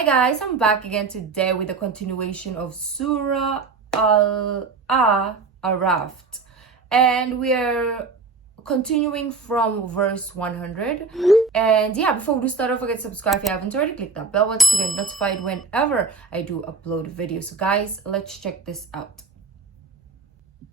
Hi guys, I'm back again today with the continuation of Surah Al-Ar'af, and we're continuing from verse 100. And yeah, before we do start, don't forget to subscribe if you haven't already. Click that bell button to get notified whenever I do upload a video. So guys, let's check this out.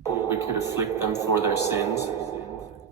We could afflict them for their sins,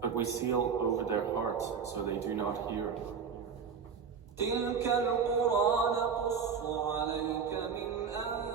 but we seal over their hearts so they do not hear. تلك القرى نقص عليك من أنبائها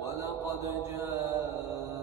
ولقد جاءتهم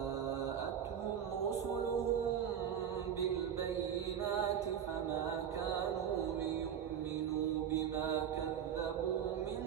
رسلهم بالبينات فما كانوا ليؤمنوا بما كذبوا من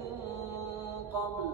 قبل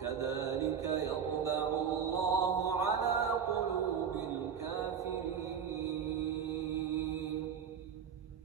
كذلك يطبع الله على قلوب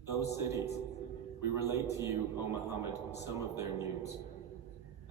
Those cities, we relate to you, O Muhammad, some of their news.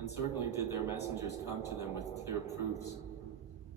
And certainly did their messengers come to them with clear proofs,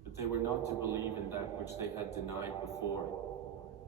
but they were not to believe in that which they had denied before.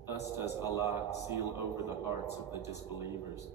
Thus does Allah seal over the hearts of the disbelievers.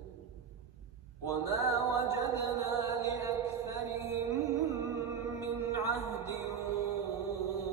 وما وجدنا لأكثرهم من عهد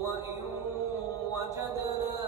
وإن وجدنا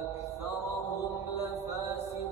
أكثرهم لفاسقين.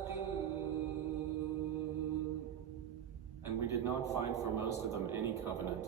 And we did not find for most of them any covenant,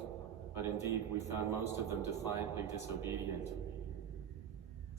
but indeed we found most of them defiantly disobedient.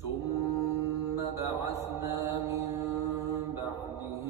ثم بعثنا من بعدهم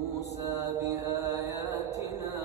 موسى بآياتنا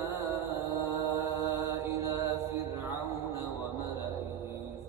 إلى فرعون وملئه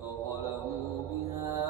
فظلموا بها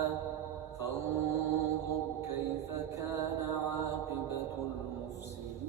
فانظر كيف كان عاقبة المفسدين.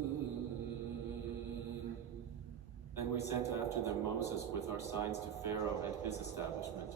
Then we sent after them Moses with our signs to Pharaoh and his establishment,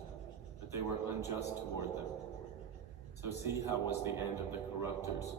but they were unjust toward them. So see how was the end of the corruptors.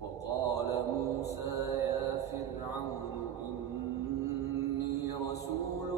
وقال موسى يا فرعون إني رسول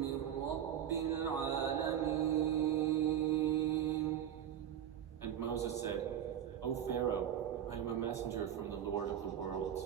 من رب العالمين. And Moses said, O Pharaoh, I am a messenger from the Lord of the worlds.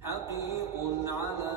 حقيق على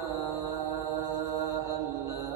ألا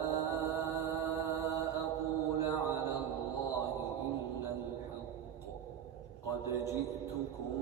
أقول على الله إلا الحق قد جئتكم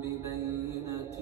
ببينة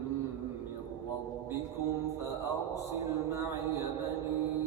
من ربكم فأرسل معي بني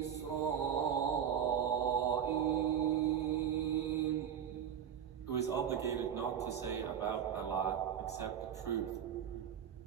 إسرائيل. Who is obligated not to say about Allah except the truth.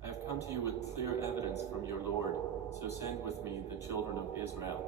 I have come to you with clear evidence from your Lord, so send with me the children of Israel.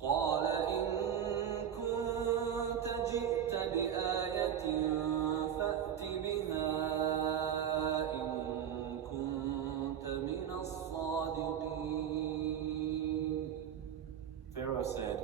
قال إن كنت جئت بآية فأت بها إن كنت من الصادقين. Pharaoh said,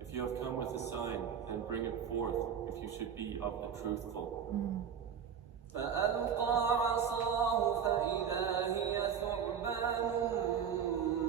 if you have come with a sign, then bring it forth if you should be of the truthful. فألقى عصاه فإذا هي ثعبان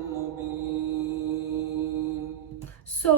مبين. So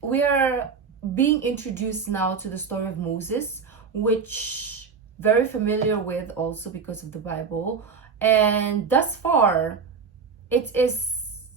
we are being introduced now to the story of Moses, which very familiar with also because of the Bible. And thus far, it is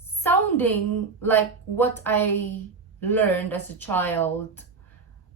sounding like what I learned as a child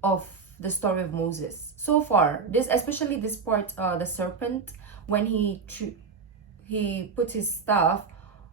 of the story of Moses. So far, this especially this part, the serpent, when he put his staff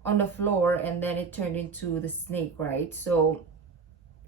on the floor and then it turned into the snake, right? So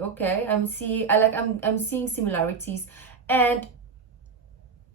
okay, I'm seeing similarities, and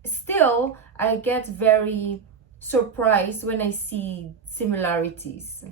still I get very surprised when I see similarities.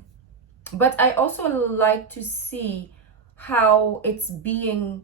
But I also like to see how it's being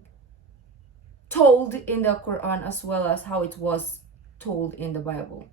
told in the Quran as well as how it was told in the Bible.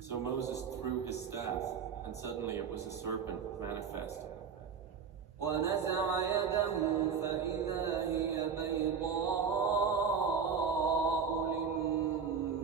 So Moses threw his staff, and suddenly it was a serpent manifest. ونزع يده فإذا هي بيضاء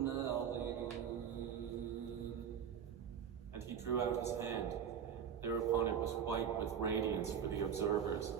للناظرين. And he drew out his hand. Thereupon it was white with radiance for the observers.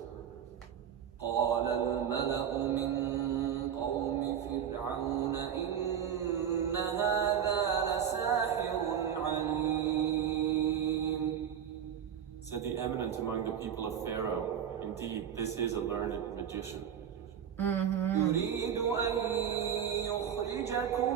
قال الملأ من قوم فرعون إنا هذا لساحر عليم. Said the eminent among the people of Pharaoh, indeed, this is a learned magician. يريد أن يخرجكم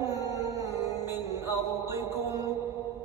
من أرضكم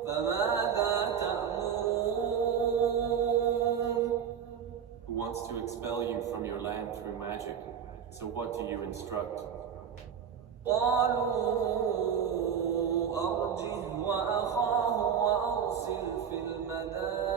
فماذا تأمرون. Who wants to expel you from your land through magic. So what do you instruct? قالوا أرجه وأخاه وأرسل في المدائن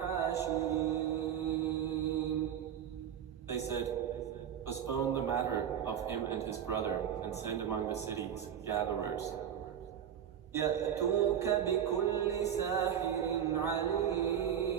حاشرين. They said, postpone the matter of him and his brother and send among the cities gatherers يأتوك بكل ساحر عليم.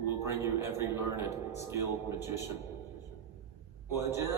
who will bring you every learned, skilled magician. وجاء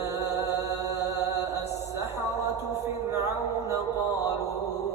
السحرة فرعون قالوا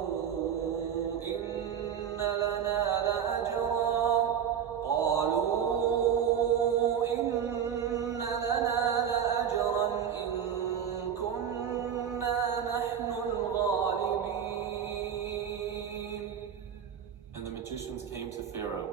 إن لنا لأجرا إن كنا نحن الغالبين. And the magicians came to Pharaoh.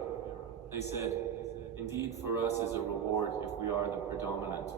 They said, indeed for us is a reward if we are the predominant.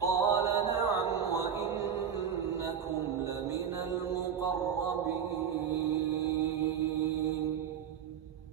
قال نعم وإنكم لمن المقربين.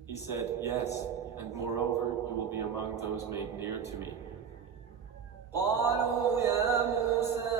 He said, yes, and moreover you will be among those made near to me. قالوا يا موسى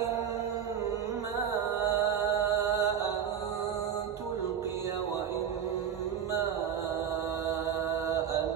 إما أن تلقي وإما أن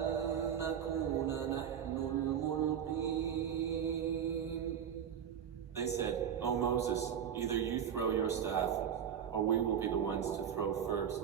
نكون نحن الملقين. They said, O Moses, either you throw your staff, or we will be the ones to throw first.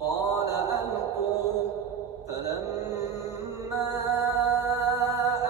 قال ألقوا فلما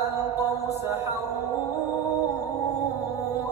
ألقوا سحروا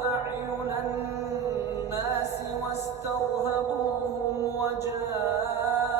أعين الناس واسترهبوهم وجاءوا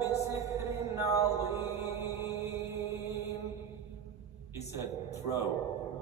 بسحر عظيم. He said, throw,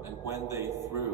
and when they threw,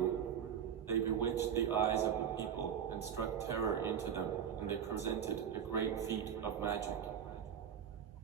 they bewitched the eyes of the people and struck terror into them, and they presented a great feat of magic.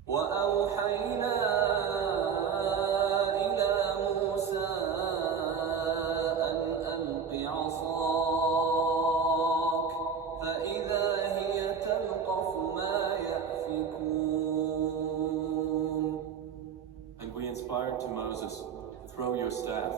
وأوحينا إلى موسى أن ألق عصاك فإذا هي تلقف ما يأفكون. And we inspired to Moses, throw your staff,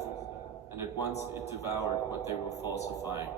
and at once it devoured what they were falsifying.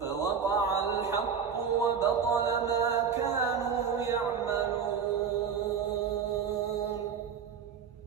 فوقع الحق وبطل ما كانوا يعملون.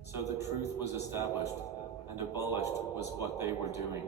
So the truth was established, and abolished was what they were doing.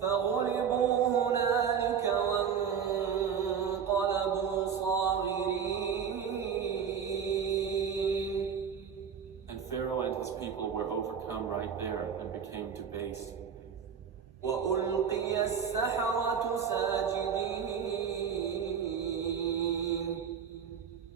فغلبوا هنالك وانقلبوا صاغرين. And Pharaoh and his people were overcome right there and became debased. وألقي السحرة ساجدين.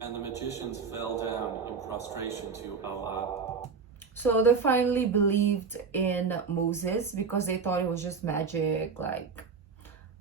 And the magicians fell down in prostration to Allah. So they finally believed in Moses because they thought it was just magic. Like,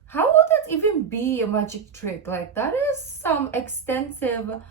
how would that even be a magic trick? Like, that is some extensive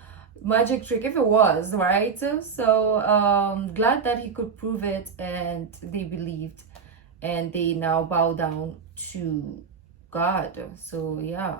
magic trick if it was, right? So glad that he could prove it, and they believed, and they now bow down to God. So yeah.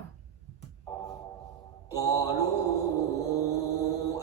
قالوا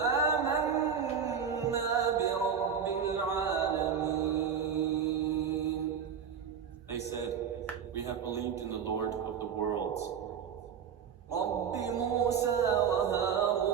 آمنا برب العالمين. They said, we have believed in the Lord of the worlds, رب موسى وهارون.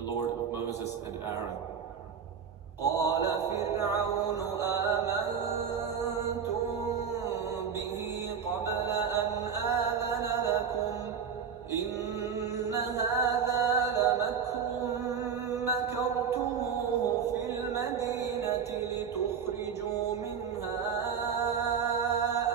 the Lord of Moses and Aaron. قال فرعون آمنتم به قبل أن آذن لكم إن هذا لمكر مكرتموه في المدينة لتخرجوا منها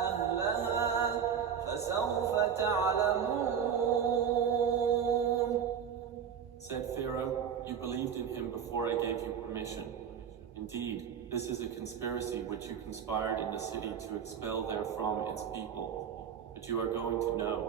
أهلها فسوف تعلمون. Said Pharaoh, you believed in him before I gave you permission. Indeed, this is a conspiracy which you conspired in the city to expel therefrom its people. But you are going to know.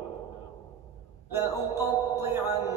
لأقطعن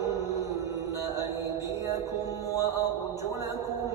أيديكم وأرجلكم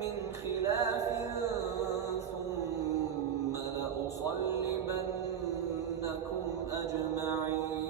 من خلاف ثم لأصلبنكم أجمعين.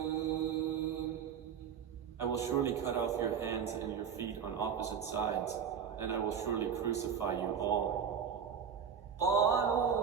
I will surely cut off your hands and your feet on opposite sides, and I will surely crucify you all. قالوا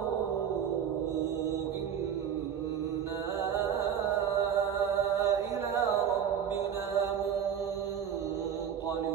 إنا إلى ربنا منقلبون.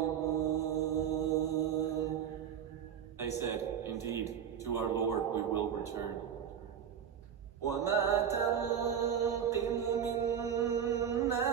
They said, indeed, to our Lord we will return. وما تنقم منا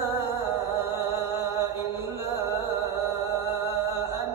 إلا أن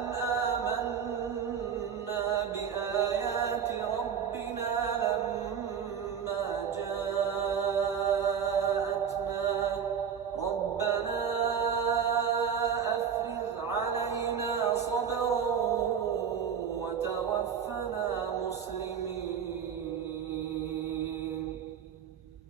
آمنا بآيات ربنا لما جاءتنا ربنا أفرغ علينا صبرا وتوفنا مسلمين.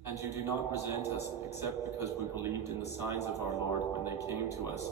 And you do not resent us except because we believed in the signs of our Lord when they came to us.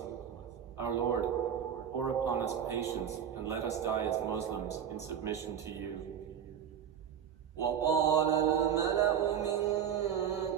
Our Lord, pour upon us patience and let us die as Muslims in submission to you. وقال الملأ من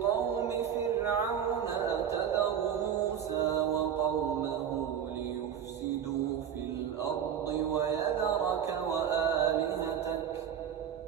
قوم فرعون أتذر موسى وقومه ليفسدوا في الأرض ويذرك وآلهتك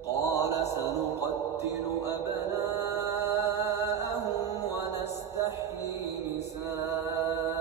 قال سنقتل أبناءهم ونستحيي نساءهم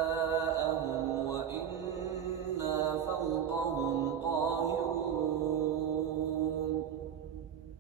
وإنا فوقهم قاهرون.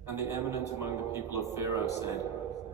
And the eminent among the people of Pharaoh said,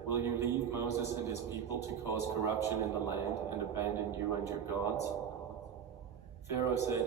will you leave Moses and his people to cause corruption in the land and abandon you and your gods? Pharaoh said,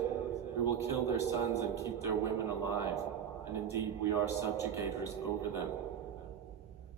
we will kill their sons and keep their women alive, and indeed we are subjugators over them.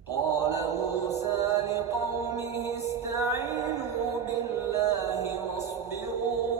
قال موسى لقومه استعينوا بالله واصبروا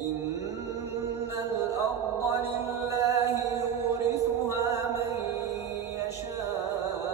إن الأرض لله يورثها من يشاء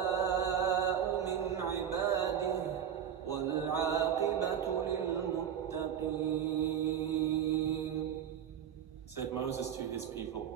من عباده والعاقبة للمتقين. Said Moses to his people,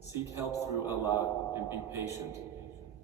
seek help through Allah and be patient.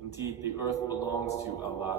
Indeed, the earth belongs to Allah.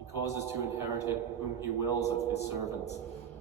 He causes to inherit it whom He wills of His servants,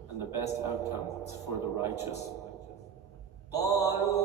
and the best outcome is for the righteous. قالوا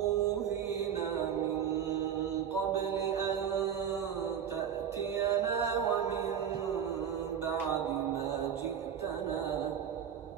أوذينا من قبل أن تأتينا ومن بعد ما جئتنا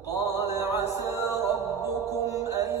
قال عسى ربكم أن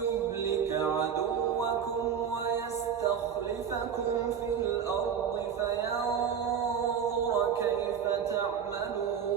يهلك عدوكم ويستخلفكم في الأرض فينظر كيف تعملون.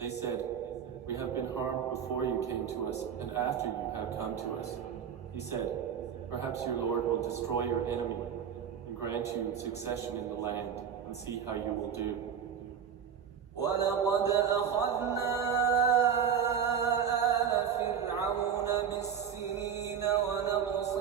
They said, we have been harmed before you came to us and after you have come to us. He said, perhaps your Lord will destroy your enemy and grant you succession in the land and see how you will do. ولقد أخذنا آل فرعون بالسنين ونقص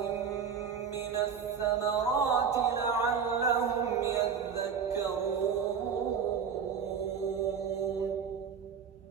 من الثمرات لعلهم يذكرون.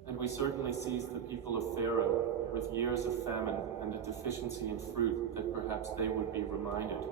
And we certainly seized the people of Pharaoh with years of famine and a deficiency in fruit that perhaps they would be reminded.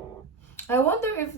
I wonder if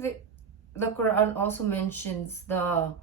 the Quran also mentions the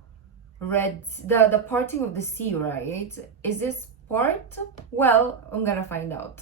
parting of the sea, right? Is this part? Well, I'm gonna find out.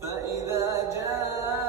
فإذا جاءتهم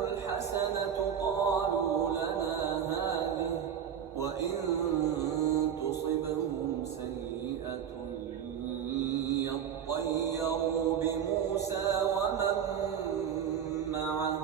الحسنة قالوا لنا هذه وإن تصبهم سيئة يطيروا بموسى ومن معه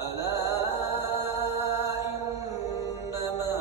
ألا إنما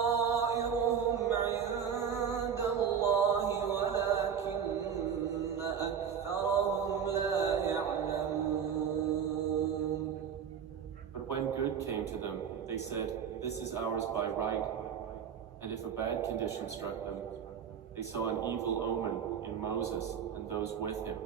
طائرهم عند الله ولكن أكثرهم لا يعلمون. But when good came to them, they said, this is ours by right. And if a bad condition struck them, they saw an evil omen in Moses and those with him.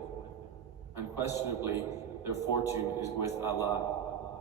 Unquestionably, their fortune is with Allah,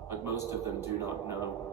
but most of them do not know.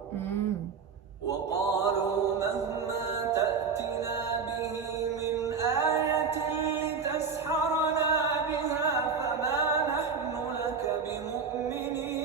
وقالوا مهما تأتنا به من آية لتسحرنا بها فما نحن لك بمؤمنين.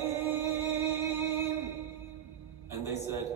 And they said,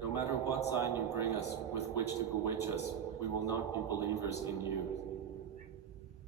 no matter what sign you bring us with which to bewitch us, we will not be believers in you.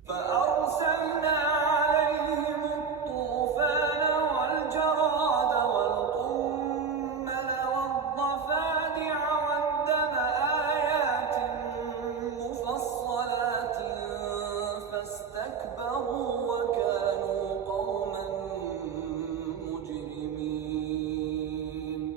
فأرسلنا عليهم الطوفان والجراد والقمل والضفادع والدم آيات مفصلات فاستكبروا وكانوا قوما مجرمين.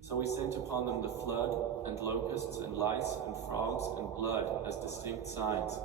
So we sent upon them the flood, and locusts, and lice, and frogs, and blood as distinct signs.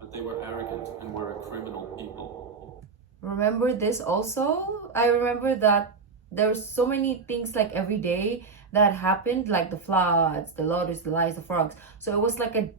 But they were arrogant and were a criminal people. Remember this also? I remember that there were so many things like every day that happened, like the floods, the locusts, the lice, the frogs. So it was like a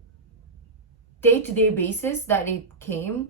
day-to-day basis that it came,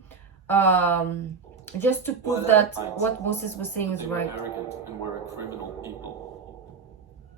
just to prove that what Moses was saying was They were right. arrogant and were a criminal people.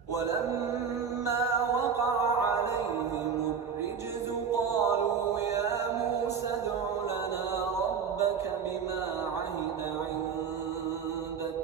ولما وقع عليهم الرجز قالوا يا موسى ادع لنا ربك بما عهد عندك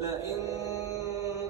لئن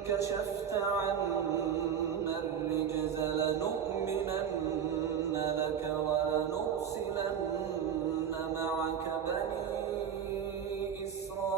كشفت عنا الرجز لنؤمنن لك ولنرسلن معك بني إسرائيل.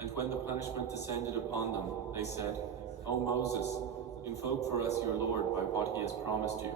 And when the punishment descended upon them, they said, O Moses, invoke for us your Lord by what he has promised you.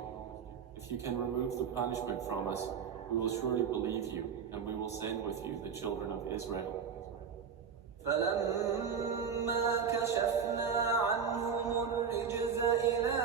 If you can remove the punishment from us, we will surely believe you, and we will send with you the children of Israel. فلما كشفنا عنهم الرجز إلى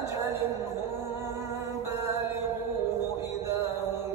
أجل هم بالغوه إذا هم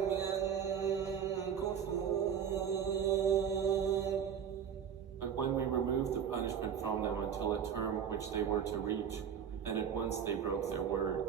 ينكثون. But when we removed the punishment from them until a term which they were to reach, then at once they broke their word.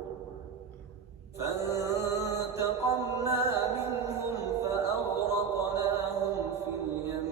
فانتقمنا منهم فأغرقناهم في اليم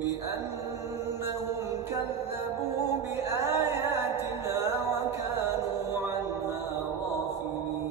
بأنهم كذبوا بآياتنا وكانوا عنها غافلين.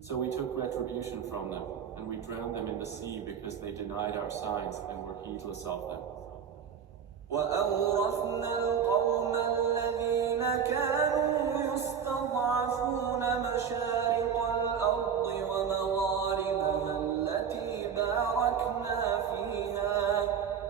So we took retribution from them, and we drowned them in the sea because they denied our signs and were heedless of them. وأورثنا القوم الذين كانوا يستضعفون مشارق الأرض ومغاربها التي باركنا فيها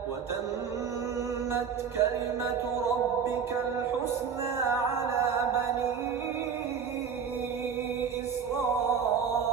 وتمت كلمة ربك الحسنى على بني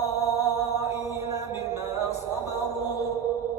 إسرائيل بما صبروا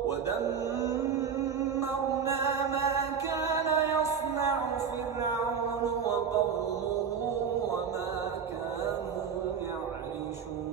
ودمرنا ما كان يصنع فرعون وقومه وما كانوا يعرشون.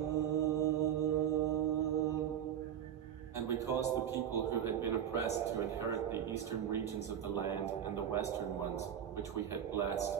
And we caused the people who had been oppressed to inherit the eastern regions of the land and the western ones, which we had blessed.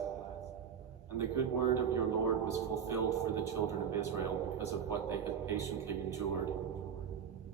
And the good word of your Lord was fulfilled for the children of Israel because of what they had patiently endured.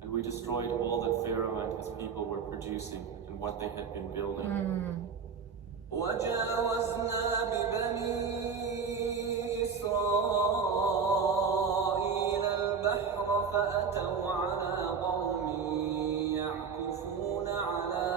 And we destroyed all that Pharaoh and his people were producing and what they had been building. وجاوزنا ببني إسرائيل البحر فأتوا على قوم يعكفون على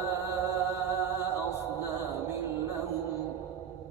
أصنام لهم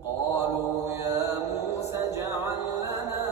قالوا يا موسى اجعل لنا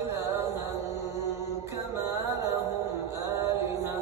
إلها كما لهم آلهة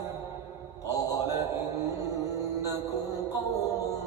قال إنكم قوم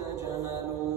تجهلون.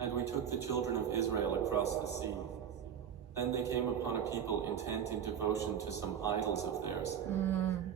And we took the children of Israel across the sea. Then they came upon a people intent in devotion to some idols of theirs.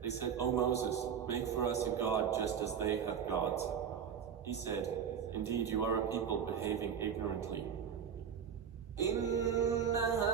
They said, O Moses, make for us a god just as they have gods. He said, indeed, you are a people behaving ignorantly. إن هؤلاء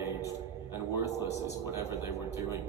engaged, and worthless is whatever they were doing.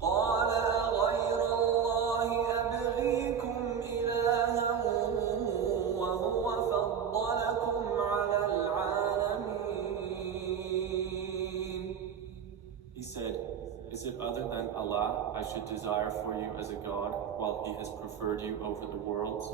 قال أغير الله أبغيكم إلها وهو فضلكم على العالمين. He said, "Is it other than Allah I should desire for you as a God, while He has preferred you over the worlds?"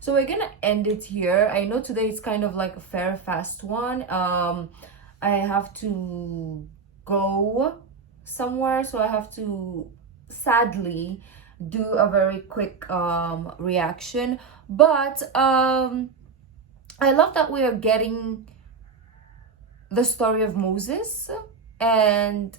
So we're gonna end it here. I know today it's kind of like a fair fast one. I have to go somewhere, so I have to sadly do a very quick reaction. But I love that we are getting the story of Moses, and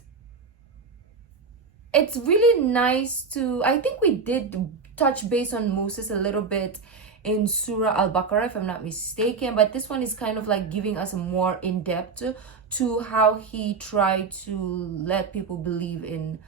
it's really nice to, I think we did touch base on Moses a little bit in Surah Al-Baqarah, if I'm not mistaken, but this one is kind of like giving us a more in-depth to how he tried to let people believe in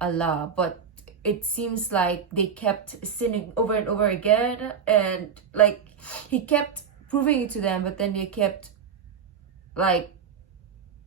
Allah, but it seems like they kept sinning over and over again, and like he kept proving it to them, but then they kept like,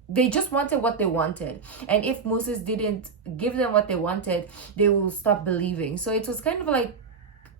they just wanted what they wanted, and if Moses didn't give them what they wanted, they will stop believing. So it was kind of like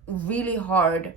really hard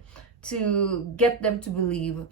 to get them to believe.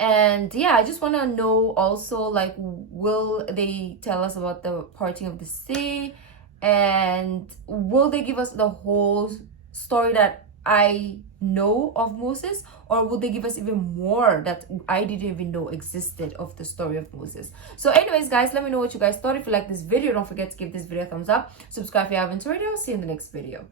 And yeah, I just want to know also, like, will they tell us about the parting of the sea, and will they give us the whole story that I know of Moses, or will they give us even more that I didn't even know existed of the story of Moses? So anyways, guys, let me know what you guys thought. If you like this video, don't forget to give this video a thumbs up, subscribe if you haven't already. I'll see you in the next video.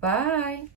Bye.